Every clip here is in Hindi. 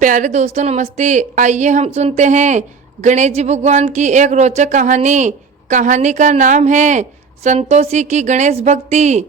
प्यारे दोस्तों नमस्ते। आइए हम सुनते हैं गणेश जी भगवान की एक रोचक कहानी का नाम है संतोषी की गणेश भक्ति।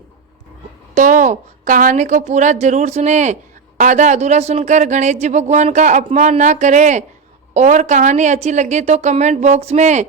तो कहानी को पूरा जरूर सुने, आधा अधूरा सुनकर गणेश जी भगवान का अपमान ना करें। और कहानी अच्छी लगे तो कमेंट बॉक्स में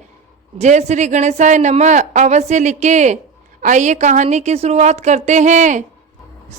जय श्री गणेशाय नमः अवश्य लिखे। आइए कहानी की शुरुआत करते हैं।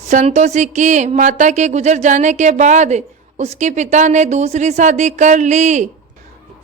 संतोषी की माता के गुजर जाने के बाद उसके पिता ने दूसरी शादी कर ली,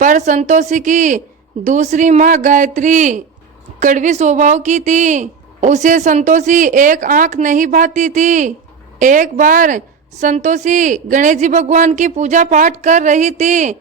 पर संतोषी की दूसरी माँ गायत्री कड़वी स्वभाव की थी। उसे संतोषी एक आंख नहीं भाती थी। एक बार संतोषी गणेश जी भगवान की पूजा पाठ कर रही थी,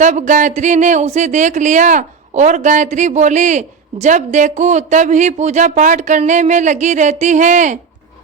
तब गायत्री ने उसे देख लिया और गायत्री बोली, जब देखो तब ही पूजा पाठ करने में लगी रहती है,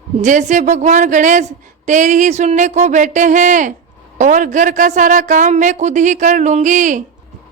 जैसे भगवान गणेश तेरी ही सुनने को बैठे हैं। और घर का सारा काम मैं खुद ही कर लूंगी,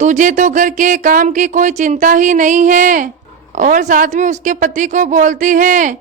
तुझे तो घर के काम की कोई चिंता ही नहीं है। और साथ में उसके पति को बोलती है,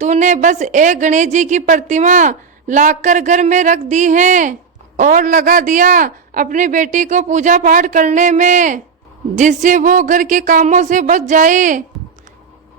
तूने बस एक गणेश जी की प्रतिमा लाकर घर में रख दी है और लगा दिया अपनी बेटी को पूजा पाठ करने में, जिससे वो घर के कामों से बच जाए।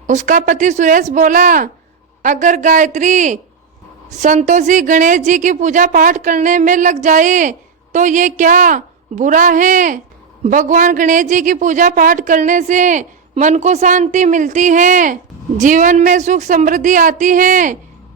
उसका पति सुरेश बोला, अगर गायत्री संतोषी गणेश जी की पूजा पाठ करने में लग जाए तो ये क्या बुरा है। भगवान गणेश जी की पूजा पाठ करने से मन को शांति मिलती है, जीवन में सुख समृद्धि आती है।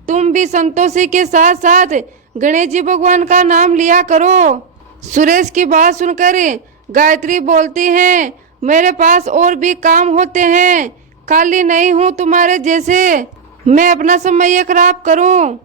तुम भी संतोषी के साथ साथ गणेश जी भगवान का नाम लिया करो। सुरेश की बात सुनकर गायत्री बोलती है, मेरे पास और भी काम होते हैं, खाली नहीं हूँ तुम्हारे जैसे मैं अपना समय खराब करूं।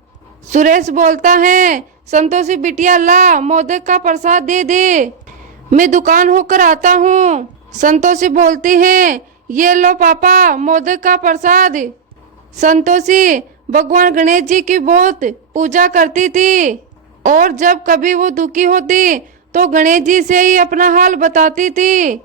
सुरेश बोलता है, संतोषी बिटिया ला मोदक का प्रसाद दे दे, मैं दुकान होकर आता हूँ। संतोषी बोलती है, ये लो पापा मोदक का प्रसाद। संतोषी भगवान गणेश जी की बहुत पूजा करती थी और जब कभी वो दुखी होती तो गणेश जी से ही अपना हाल बताती थी।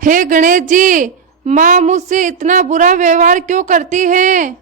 हे गणेश जी, माँ मुझसे इतना बुरा व्यवहार क्यों करती है।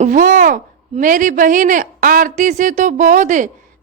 वो मेरी बहन आरती से तो बहुत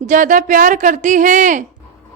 ज़्यादा प्यार करती है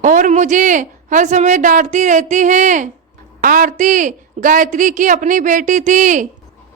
और मुझे हर समय डांटती रहती है। आरती गायत्री की अपनी बेटी थी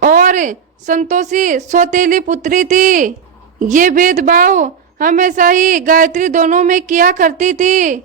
और संतोषी सौतेली पुत्री थी। ये भेदभाव हमेशा ही गायत्री दोनों में किया करती थी।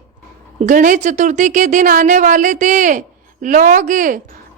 गणेश चतुर्थी के दिन आने वाले थे। लोग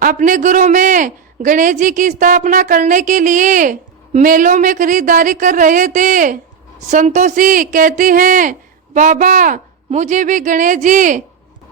अपने घरों में गणेश जी की स्थापना करने के लिए मेलों में खरीदारी कर रहे थे। संतोषी कहती हैं, बाबा मुझे भी गणेश जी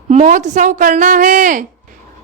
महोत्सव करना है,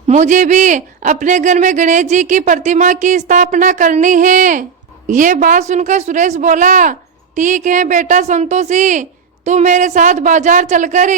मुझे भी अपने घर में गणेश जी की प्रतिमा की स्थापना करनी है। ये बात सुनकर सुरेश बोला, ठीक है बेटा संतोषी, तू मेरे साथ बाजार चलकर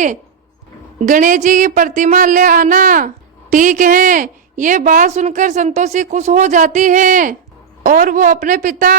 गणेश जी की प्रतिमा ले आना। ठीक है। ये बात सुनकर संतोषी खुश हो जाती है और वो अपने पिता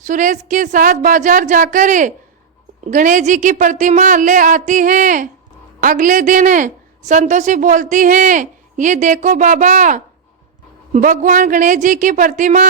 सुरेश के साथ बाजार जाकर गणेश जी की प्रतिमा ले आती हैं। अगले दिन संतोषी बोलती हैं, ये देखो बाबा, भगवान गणेश जी की प्रतिमा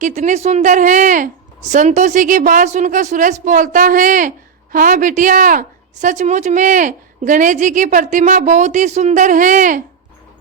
कितनी सुंदर है। संतोषी की बात सुनकर सुरेश बोलता है, हाँ बिटिया, सचमुच में गणेश जी की प्रतिमा बहुत ही सुंदर है।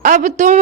अब तुम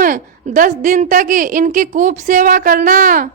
10 दिन तक इनकी खूब सेवा करना,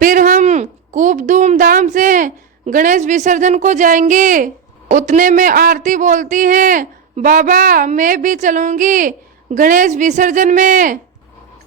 फिर हम खूब धूमधाम से गणेश विसर्जन को जाएंगे। उतने में आरती बोलती है, बाबा मैं भी चलूंगी गणेश विसर्जन में।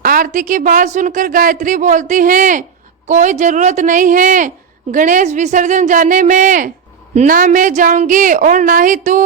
आरती की बात सुनकर गायत्री बोलती है, कोई ज़रूरत नहीं है गणेश विसर्जन जाने में, ना मैं जाऊंगी और ना ही तू।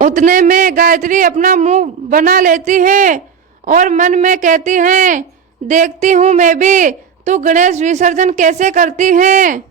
उतने में गायत्री अपना मुंह बना लेती है और मन में कहती है, देखती हूँ मैं भी तू गणेश विसर्जन कैसे करती है।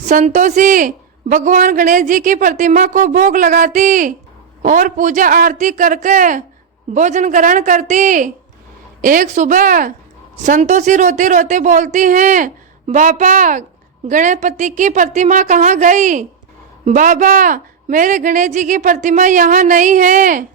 संतोषी भगवान गणेश जी की प्रतिमा को भोग लगाती और पूजा आरती करके भोजन ग्रहण करती। एक सुबह संतोषी रोते रोते बोलती हैं, बाबा गणपति की प्रतिमा कहाँ गई। बाबा मेरे गणेश जी की प्रतिमा यहाँ नहीं है,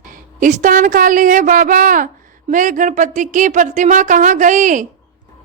स्थान खाली है। बाबा मेरे गणपति की प्रतिमा कहाँ गई,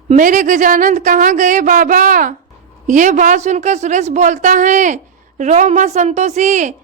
मेरे गजानंद कहाँ गए बाबा। ये बात सुनकर सुरेश बोलता है, रो मत संतोषी,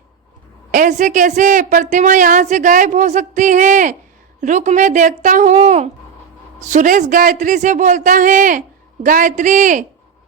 ऐसे कैसे प्रतिमा यहाँ से गायब हो सकती है? रुक, मैं देखता हूँ। सुरेश गायत्री से बोलता है, गायत्री,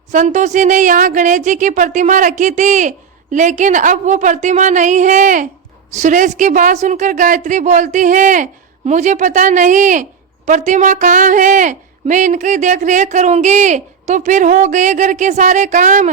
संतोषी ने यहाँ गणेश जी की प्रतिमा रखी थी, लेकिन अब वो प्रतिमा नहीं है। सुरेश की बात सुनकर गायत्री बोलती है, मुझे पता नहीं प्रतिमा कहाँ है, मैं इनकी देख रेख करूंगी तो फिर हो गए घर के सारे काम।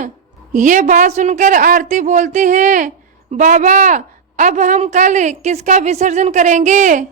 ये बात सुनकर आरती बोलती है, बाबा अब हम कल किसका विसर्जन करेंगे?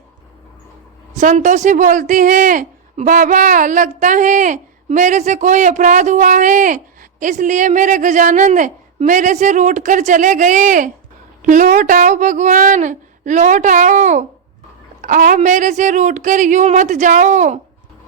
संतोषी बोलती है, बाबा लगता है मेरे से कोई अपराध हुआ है, इसलिए मेरे गजानंद मेरे से रूठ कर चले गए। लौट आओ भगवान, लौट आओ, आप मेरे से रूठ कर यूं मत जाओ।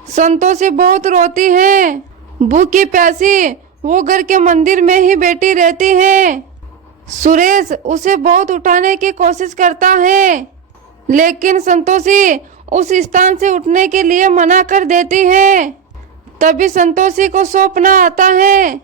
संतोषी बहुत रोती है, भूखी प्यासी वो घर के मंदिर में ही बैठी रहती है। सुरेश उसे बहुत उठाने की कोशिश करता है, लेकिन संतोषी उस स्थान से उठने के लिए मना कर देती है। तभी संतोषी को सौंपना आता है।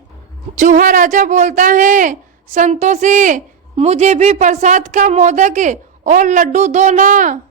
चूहा राजा बोलता है, संतोषी मुझे भी प्रसाद का मोदक और लड्डू दो ना।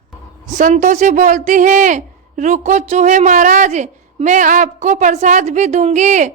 संतोषी बोलती है, रुको चूहे महाराज, मैं आपको प्रसाद भी दूंगी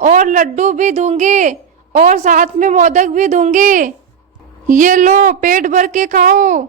और लड्डू भी दूंगी और साथ में मोदक भी दूंगी, ये लो पेट भर के खाओ।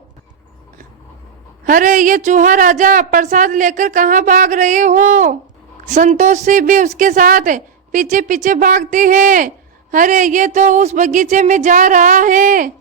अरे ये चूहा राजा, प्रसाद लेकर कहाँ भाग रहे हो? संतोषी भी उसके साथ पीछे पीछे भागती है। अरे ये तो उस बगीचे में जा रहा है।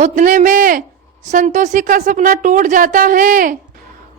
उतने में संतोषी का सपना टूट जाता है।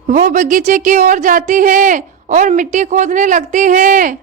वो बगीचे की ओर जाती है और मिट्टी खोदने लगती है।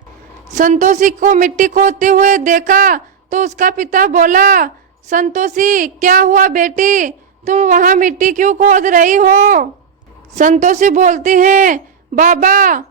संतोषी को मिट्टी खोदते हुए देखा तो उसका पिता बोला, संतोषी क्या हुआ बेटी, तुम वहाँ मिट्टी क्यों खोद रही हो? संतोषी बोलती है, बाबा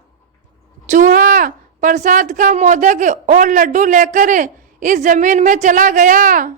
चूहा प्रसाद का मोदक और लड्डू लेकर इस जमीन में चला गया,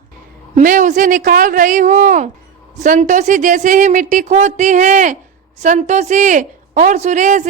मैं उसे निकाल रही हूँ। संतोषी जैसे ही मिट्टी खोदती है, संतोषी और सुरेश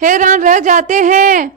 हैरान रह जाते हैं।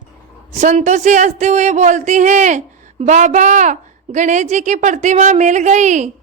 संतोषी हंसते हुए बोलती है, बाबा गणेश जी की प्रतिमा मिल गई,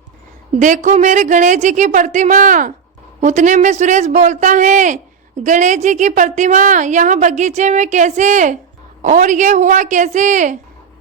देखो मेरे गणेश जी की प्रतिमा। उतने में सुरेश बोलता है, गणेश जी की प्रतिमा यहाँ बगीचे में कैसे, और ये हुआ कैसे?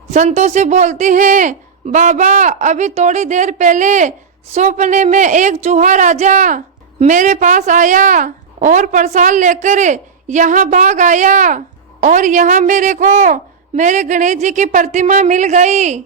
संतोषी बोलती है, बाबा अभी थोड़ी देर पहले सपने में एक चूहा राजा मेरे पास आया और प्रसाद लेकर यहाँ भाग आया और यहाँ मेरे को मेरे गणेश जी की प्रतिमा मिल गई।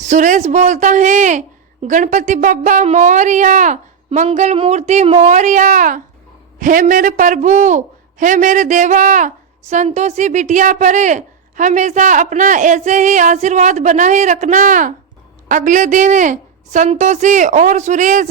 सुरेश बोलता है, गणपति बप्पा मोरया, मंगल मूर्ति मोरया। हे मेरे प्रभु, हे मेरे देवा, संतोषी बिटिया पर हमेशा अपना ऐसे ही आशीर्वाद बनाए रखना। अगले दिन संतोषी और सुरेश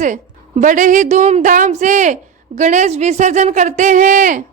बड़े ही धूमधाम से गणेश विसर्जन करते हैं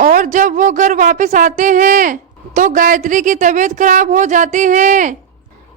और जब वो घर वापस आते हैं तो गायत्री की तबीयत खराब हो जाती है।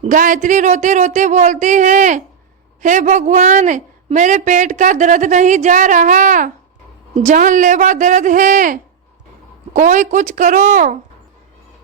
गायत्री रोते रोते बोलती है, हे भगवान मेरे पेट का दर्द नहीं जा रहा, जानलेवा दर्द है, कोई कुछ करो।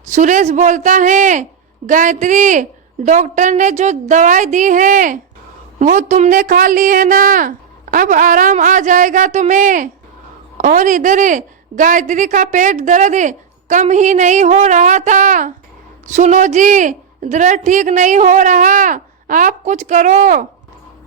सुरेश बोलता है, गायत्री डॉक्टर ने जो दवाई दी है वो तुमने खा ली है ना, अब आराम आ जाएगा तुम्हें। और इधर गायत्री का पेट दर्द कम ही नहीं हो रहा था। सुनो जी, दर्द ठीक नहीं हो रहा, आप कुछ करो।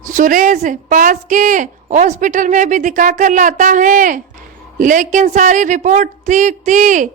सुरेश पास के हॉस्पिटल में भी दिखाकर लाता है, लेकिन सारी रिपोर्ट ठीक थी।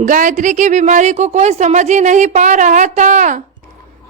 गायत्री की बीमारी को कोई समझ ही नहीं पा रहा था।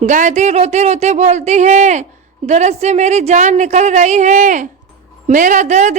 गायत्री रोते रोते बोलती है, दर्द से मेरी जान निकल रही है, मेरा दर्द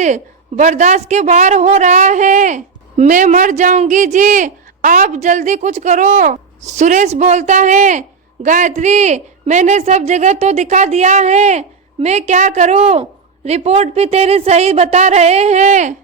बर्दाश्त के बाहर हो रहा है, मैं मर जाऊंगी जी, आप जल्दी कुछ करो। सुरेश बोलता है, गायत्री मैंने सब जगह तो दिखा दिया है, मैं क्या करूं, रिपोर्ट भी तेरी सही बता रहे हैं।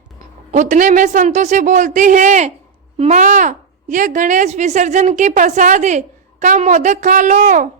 उतने में संतोषी बोलती है, माँ ये गणेश विसर्जन की प्रसाद का मोदक खा लो,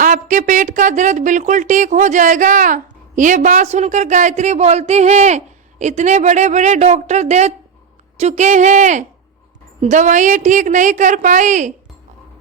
आपके पेट का दर्द बिल्कुल ठीक हो जाएगा। ये बात सुनकर गायत्री बोलती है, इतने बड़े बड़े डॉक्टर दे चुके हैं, दवाइयाँ ठीक नहीं कर पाई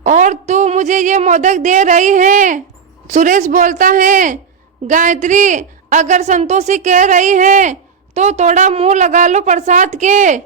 और तू मुझे ये मोदक दे रही है। सुरेश बोलता है, गायत्री अगर संतोषी कह रही है तो थोड़ा मुंह लगा लो प्रसाद के।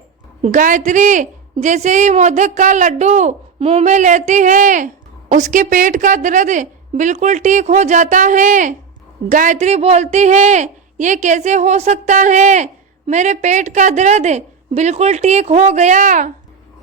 गायत्री जैसे ही मोदक का लड्डू मुंह में लेती है, उसके पेट का दर्द बिल्कुल ठीक हो जाता है। गायत्री बोलती है, ये कैसे हो सकता है, मेरे पेट का दर्द बिल्कुल ठीक हो गया।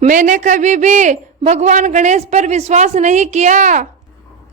मैंने कभी भी भगवान गणेश पर विश्वास नहीं किया,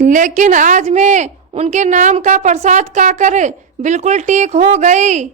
लेकिन आज मैं उनके नाम का प्रसाद खाकर बिल्कुल ठीक हो गई।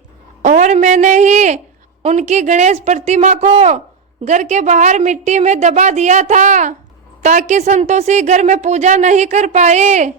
और मैंने ही उनकी गणेश प्रतिमा को घर के बाहर मिट्टी में दबा दिया था, ताकि संतोषी घर में पूजा नहीं कर पाए।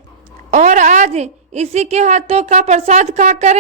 और आज इसी के हाथों का प्रसाद खाकर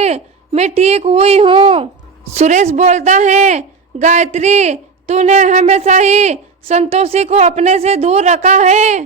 मैं ठीक हुई हूँ। सुरेश बोलता है, गायत्री तूने हमेशा ही संतोषी को अपने से दूर रखा है।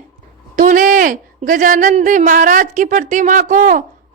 तूने गजानंद महाराज की प्रतिमा को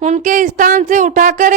उनके स्थान से उठाकर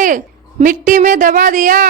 मिट्टी में दबा दिया।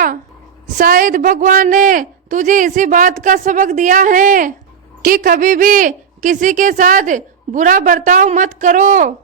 शायद भगवान ने तुझे इसी बात का सबक दिया है कि कभी भी किसी के साथ बुरा बर्ताव मत करो।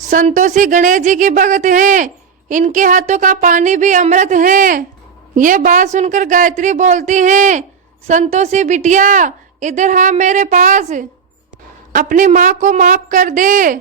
संतोषी गणेश जी की भक्त हैं, इनके हाथों का पानी भी अमृत है। ये बात सुनकर गायत्री बोलती है, संतोषी बिटिया इधर हाँ मेरे पास, अपनी माँ को माफ कर दे।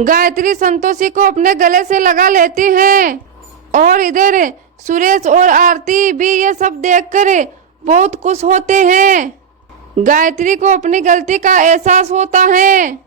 गायत्री संतोषी को अपने गले से लगा लेती है और इधर सुरेश और आरती भी ये सब देखकर बहुत खुश होते हैं। गायत्री को अपनी गलती का एहसास होता है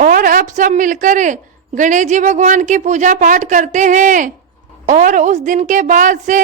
और अब सब मिलकर गणेश जी भगवान की पूजा पाठ करते हैं। और उस दिन के बाद से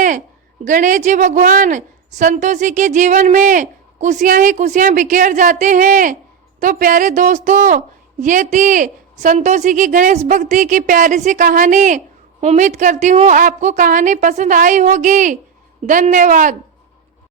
गणेश जी भगवान संतोषी के जीवन में खुशियां ही खुशियां बिखेर जाते हैं। तो प्यारे दोस्तों, ये थी संतोषी की गणेश भक्ति की प्यारी सी कहानी। उम्मीद करती हूँ आपको कहानी पसंद आई होगी। धन्यवाद।